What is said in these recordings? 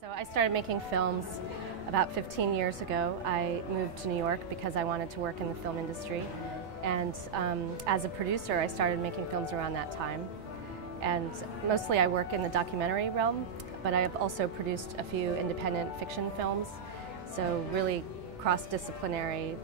So I started making films about 15 years ago. I moved to New York because I wanted to work in the film industry. And as a producer, I started making films around that time. And mostly I work in the documentary realm, but I have also produced a few independent fiction films, so really cross-disciplinary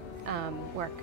work.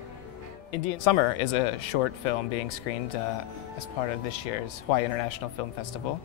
Indian Summer is a short film being screened as part of this year's Hawaii International Film Festival.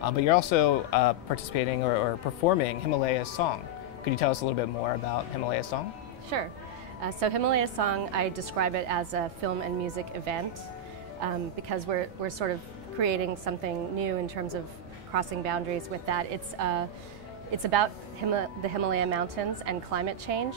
But you're also participating or performing Himalaya Song. Could you tell us a little bit more about Himalaya Song? Sure. So Himalaya Song, I describe it as a film and music event because we're sort of creating something new in terms of crossing boundaries with that. It's about the Himalaya Mountains and climate change.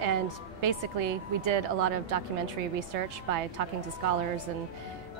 And basically, we did a lot of documentary research by talking to scholars and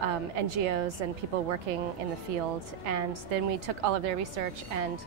NGOs and people working in the field. And then we took all of their research and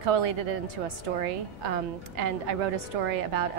collated it into a story. And I wrote a story about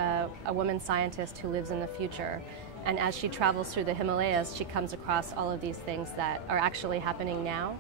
a woman scientist who lives in the future. And as she travels through the Himalayas, she comes across all of these things that are actually happening now.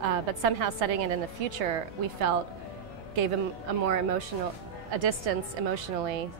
But somehow setting it in the future, we felt, gave him a more emotional, a distance emotionally,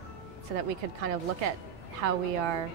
so that we could kind of look at how we are,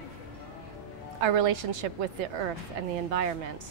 our relationship with the earth and the environment.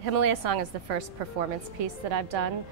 Himalaya Song is the first performance piece that I've done.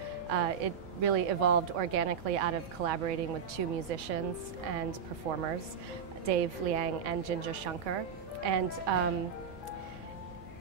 It really evolved organically out of collaborating with two musicians and performers, Dave Liang and Ginger Shankar. And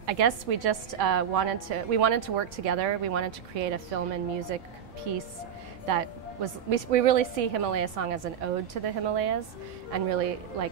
I guess we just wanted to work together. We wanted to create a film and music piece that was, we really see Himalaya Song as an ode to the Himalayas and really like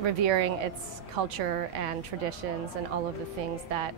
revering its culture and traditions and all of the things that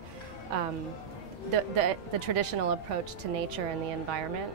the traditional approach to nature and the environment.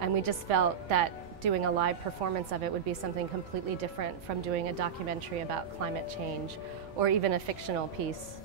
And we just felt that doing a live performance of it would be something completely different from doing a documentary about climate change or even a fictional piece,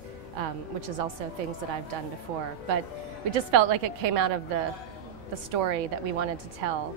which is also things that I've done before. But we just felt like it came out of the story that we wanted to tell.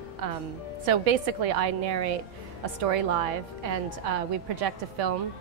So basically I narrate a story live and we project a film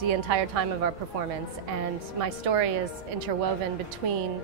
the entire time of our performance, and my story is interwoven between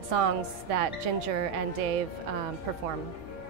songs that Ginger and Dave perform.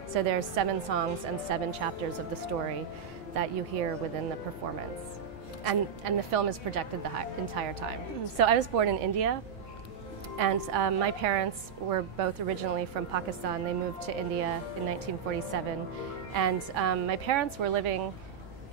So there's 7 songs and 7 chapters of the story that you hear within the performance. And the film is projected the entire time. So I was born in India, and my parents were both originally from Pakistan. They moved to India in 1947, and my parents were living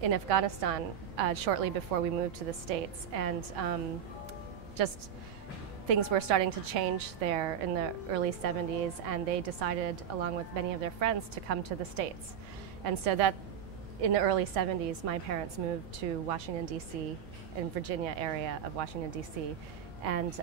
in Afghanistan shortly before we moved to the States, and just things were starting to change there in the early 70s, and they decided, along with many of their friends, to come to the States. And so that in the early 70s, my parents moved to Washington, D.C., in Virginia area of Washington, D.C., and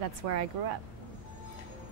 that's where I grew up.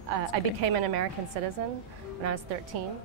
I became an American citizen when I was 13.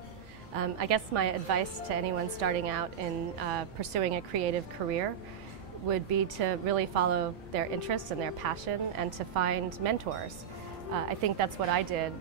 I guess my advice to anyone starting out in pursuing a creative career would be to really follow their interests and their passion and to find mentors. I think that's what I did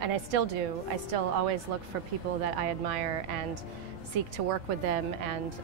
and I still do. I still always look for people that I admire and seek to work with them and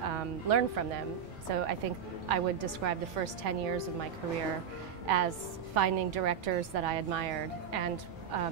learn from them. So I think I would describe the first 10 years of my career as finding directors that I admired and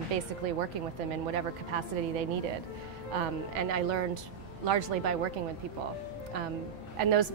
basically working with them in whatever capacity they needed. And I learned largely by working with people. And those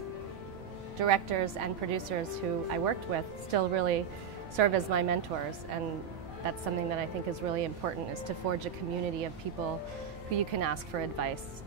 directors and producers who I worked with still really serve as my mentors, and that's something that I think is really important, is to forge a community of people who you can ask for advice.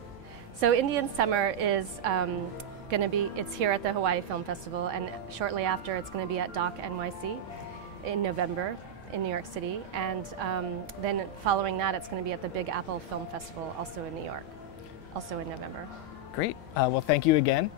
So Indian Summer is it's here at the Hawaii Film Festival, and shortly after it's going to be at Doc NYC in November in New York City, and then following that it's going to be at the Big Apple Film Festival also in New York, also in November. Great. Well, thank you again.